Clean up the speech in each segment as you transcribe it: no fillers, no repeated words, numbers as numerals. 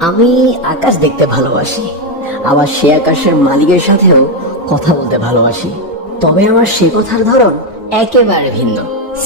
আমি আকাশ দেখতে ভালোবাসি, আবার সে আকাশের মালিকের সাথেও কথা বলতে ভালোবাসি। তবে আমার সে কথার ধরন একেবারে ভিন্ন।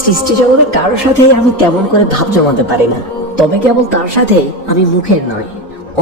সৃষ্টি জগতের কারোর সাথেই আমি তেমন করে ভাব জমাতে পারি না, তবে কেবল তার সাথে আমি মুখের নয়,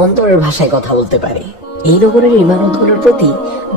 অন্তরের ভাষায় কথা বলতে পারি। এই নগরের ইমারতগুলোর প্রতি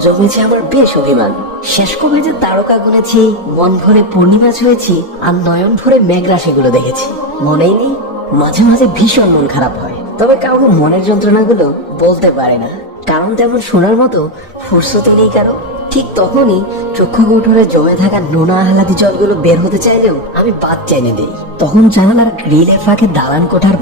জমেছে আমার বেশ অভিমান। শেষ কবে যে তারকা গুনেছি, মন ভরে পূর্ণিমা ছুঁয়েছি, আর নয়ন ভরে মেঘরা সেগুলো দেখেছি মনেই নেই। মাঝে মাঝে ভীষণ মন খারাপ হয়, তবে কাউকে মনের যন্ত্রণাগুলো বলতে পারে না, কারণ তেমন শোনার মতো ফুরসতই নেই কারো। ঠিক তখনই চক্ষু কোঠরে জমে থাকা নোনা আহ্লাদি জলগুলো বের হতে চাইলেও আমি বাদ চাইনে দিই। তখন জানালার গ্রিলের ফাঁকে দালান কোঠার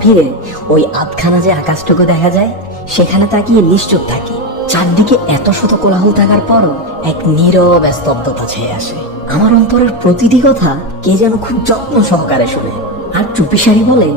ফিরে ওই আধখানা যে আকাশটুকু দেখা যায়, সেখানে তাকিয়ে নিশ্চুপ থাকি। চারদিকে এত শত কোলাহল থাকার পরও এক নীরব স্তব্ধতা ছেয়ে আসে। আমার অন্তরের প্রতিটি কথা কে যেন খুব যত্ন সহকারে শুনে, আর চুপিসারি বলে,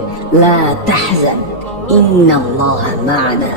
লা তাহজান ইন্নাল্লাহা মা'না।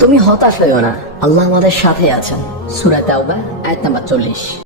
তুমি হতাশ হইও না, আল্লাহ আমাদের সাথে আছেন। সূরা তাওবা আয়াত নাম্বার 40।